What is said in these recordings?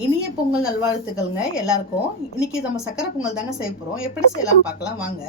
இனிய பொங்கல் நல்வாழ்த்துக்கள்ங்க எல்லாருக்கும். இன்னைக்கு நம்ம சக்கரை பொங்கல் தாங்க செய்ய போகிறோம். எப்படி செய்யலாம்னு பார்க்கலாம் வாங்க.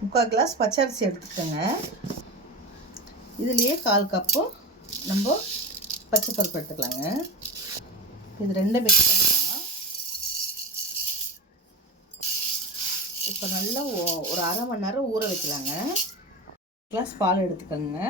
3/4 கிளாஸ் பச்சை அரிசி எடுத்துக்கோங்க. இதுலேயே 1/4 கப்பு நம்ம பச்சை பருப்பு எடுத்துக்கலாங்க. இது ரெண்டும் மிக்ஸ் பண்ணிக்கலாம். இப்போ நல்லா ஒரு அரை மணி நேரம் ஊற வைக்கலாங்க. கிளாஸ் பால் எடுத்துக்கோங்க.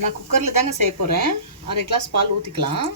நான் குக்கரில் தாங்க செய்ய போகிறேன். அரை கிளாஸ் பால் ஊற்றிக்கலாம்.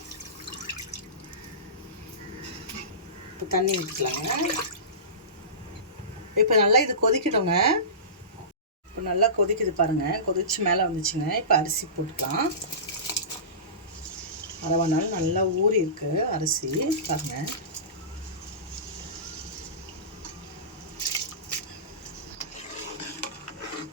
இப்போ தண்ணி ஊற்றிக்கலாங்க. இப்போ நல்லா இது கொதிக்கிட்டோங்க. இப்போ நல்லா கொதிக்குது பாருங்கள். கொதிச்சு மேலே வந்துச்சுங்க. இப்போ அரிசி போட்டுக்கலாம். அரை மணி நேரம் நல்லா ஊறி இருக்குது அரிசி பாருங்கள்.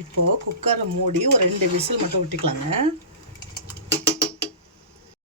இப்போது குக்கரை மூடி ஒரு 2 விசில் மட்டும் விட்டுக்கலாங்க.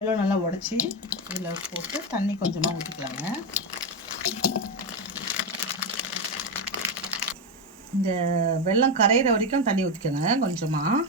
வெல்லம் நல்லா உடச்சி இதில் போட்டு தண்ணி கொஞ்சமாக ஊற்றிக்கலாங்க. இந்த வெல்லம் கரையிற வரைக்கும் தண்ணி ஊற்றிக்கோங்க. கொஞ்சமாக,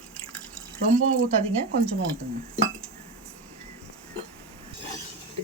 ரொம்ப ஊற்றாதீங்க, கொஞ்சமாக ஊற்றுங்க.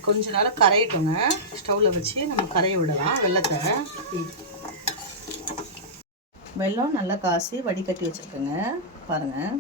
கொஞ்ச நேரம் கரையிட்டோங்க. ஸ்டவ்வில் வச்சு நம்ம கரைய விடலாம் வெல்லத்தை. வெல்லம் நல்லா காசி வடிகட்டி வச்சுருக்கோங்க. பாருங்கள்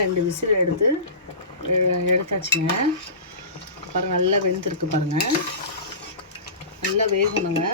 2 விசில் எடுத்தாச்சுங்க. பாருங்கள் நல்லா வெந்திருக்கு பாருங்கள். நல்லா வேகணுங்க.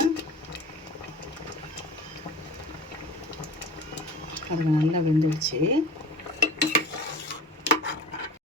பாருங்கள் நல்லா வெந்துடுச்சு.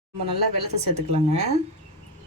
நம்ம நல்லா வெல்லத்தை சேர்த்துக்கலாங்க.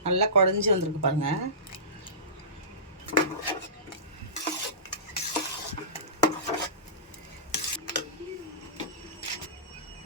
நல்லா குழஞ்சி வந்திருக்கு பாருங்கள்.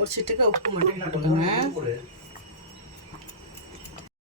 ஒரு சிட்டுக்கு உப்பு மட்டும் போட்டுக்கோங்க.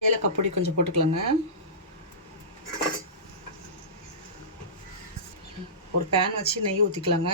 ஏலக்காய் பொடி கொஞ்சம் போட்டுக்கலாங்க. ஒரு பேன் வச்சு நெய் ஊற்றிக்கலாங்க.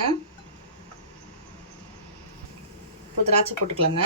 இப்போ திராட்சை போட்டுக்கலாங்க.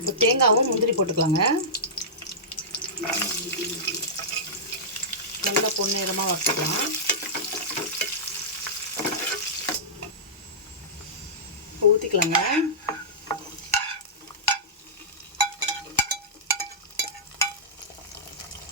இப்போ தேங்காவும் முந்திரி போட்டுக்கலாங்க. நல்லா பொன்னிறமாக வறுத்துக்கலாம். இப்போ ஊற்றிக்கலாங்க.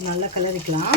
நல்லா கிளறிக்கலாம்.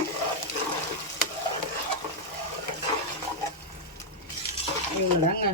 இவ்வளோதாங்க,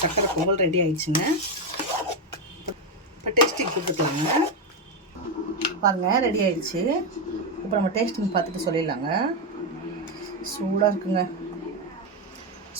சக்கரை பொங்கல் ரெடி ஆயிடுச்சுங்க. இப்போ டேஸ்டிங் கொடுத்துக்கலாங்க. பாருங்கள் ரெடி ஆயிடுச்சு. இப்போ நம்ம டேஸ்டிங் பார்த்துட்டு சொல்லிடலாங்க. சூடாக இருக்குங்க,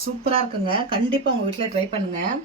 சூப்பராக இருக்குங்க. கண்டிப்பாக உங்கள் வீட்டில் ட்ரை பண்ணுங்கள்.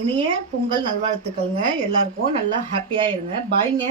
இனிய பொங்கல் நல்வாழ்த்துக்கள்ங்க எல்லாருக்கும். நல்லா ஹாப்பியாக இருங்க. பாய்ங்க.